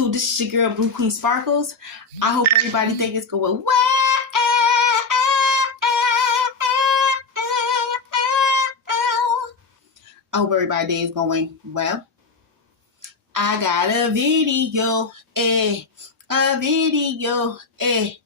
YouTube. This is your girl, Blue Queen Sparkles. I hope everybody think it's going well. I hope everybody's day is going well. I got a video, a video, a video, a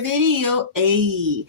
video, I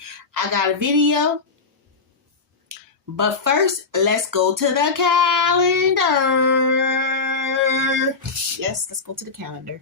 got a video. But first, let's go to the calendar. Yes, let's go to the calendar.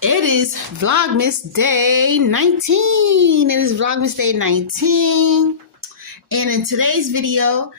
It is Vlogmas Day 19. It is Vlogmas Day 19. And in today's video,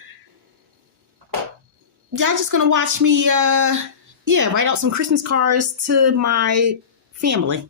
y'all just gonna watch me, write out some Christmas cards to my family.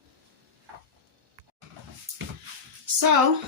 So,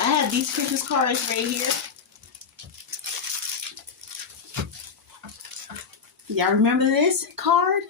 I have these Christmas cards right here. Y'all remember this card?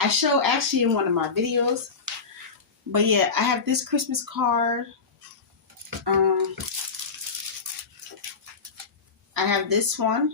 I show actually in one of my videos. But yeah, I have this Christmas card. I have this one.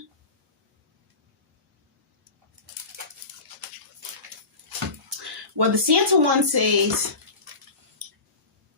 Well, the Santa one says,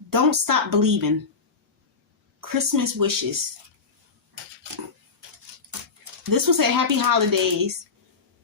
"Don't stop believing. Christmas wishes." This will say, "Happy holidays.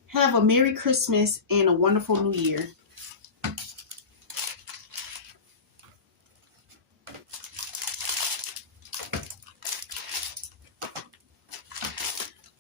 Have a Merry Christmas and a wonderful New Year."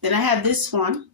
Then I have this one.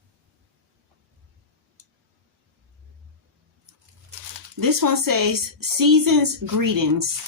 This one says, "Season's greetings.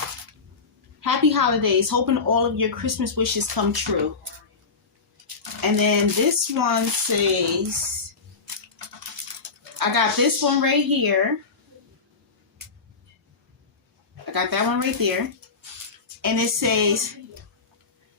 Happy holidays. Hoping all of your Christmas wishes come true." And then this one says, I got this one right here. I got that one right there. And it says,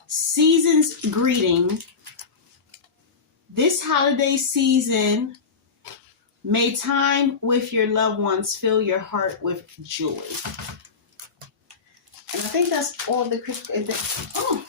"Season's greeting. This holiday season, may time with your loved ones fill your heart with joy." And I think that's all the Christmas. Oh.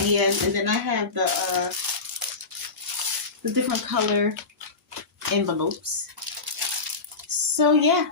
And then I have the different color envelopes. So yeah,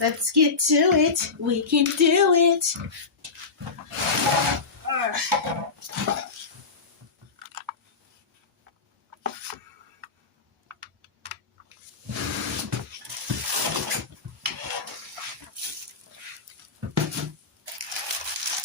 let's get to it. We can do it.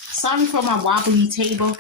Sorry for my wobbly table.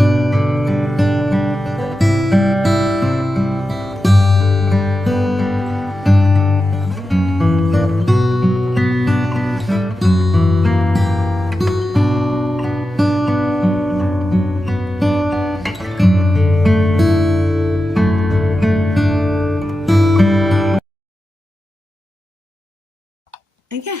And yeah.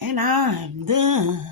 And I'm done.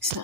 So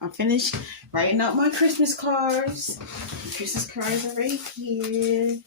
I'm finished writing out my Christmas cards. The Christmas cards are right here.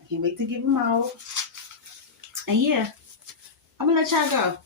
I can't wait to give them out. And yeah, I'm gonna let y'all go.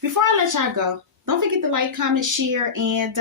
Before I let y'all go, don't forget to like, comment, share, and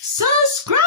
subscribe.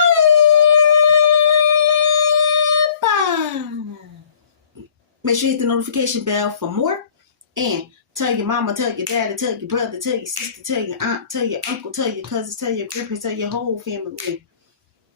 Make sure you hit the notification bell for more. And tell your mama, tell your daddy, tell your brother, tell your sister, tell your aunt, tell your uncle, tell your cousins, tell your grandparents, tell your whole family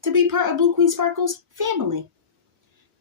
to be part of Blue Queen Sparkle's family.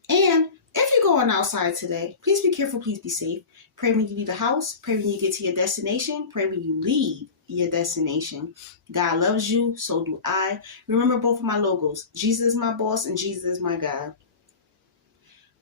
And if you're going outside today, please be careful, please be safe. Pray when you leave the house. Pray when you get to your destination. Pray when you leave your destination. God loves you, so do I. Remember both of my logos. Jesus is my boss and Jesus is my God.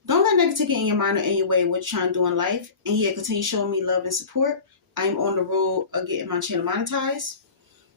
Don't let negativity get in your mind or in your way of what you're trying to do in life. And yeah, continue showing me love and support. I'm on the road of getting my channel monetized.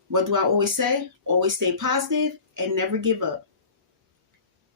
What do I always say? Always stay positive and never give up.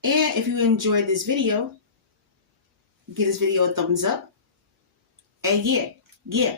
And if you enjoyed this video, give this video a thumbs up. And yeah.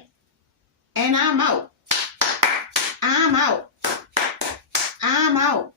And I'm out. I'm out. I'm out.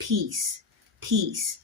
Peace. Peace.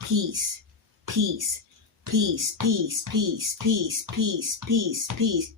Peace. Peace. Peace. Peace. Peace. Peace. Peace. Peace. Peace.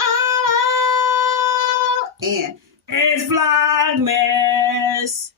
I'm out. And it's Vlogmas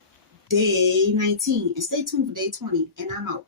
Day 19. And stay tuned for Day 20. And I'm out.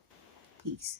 Peace.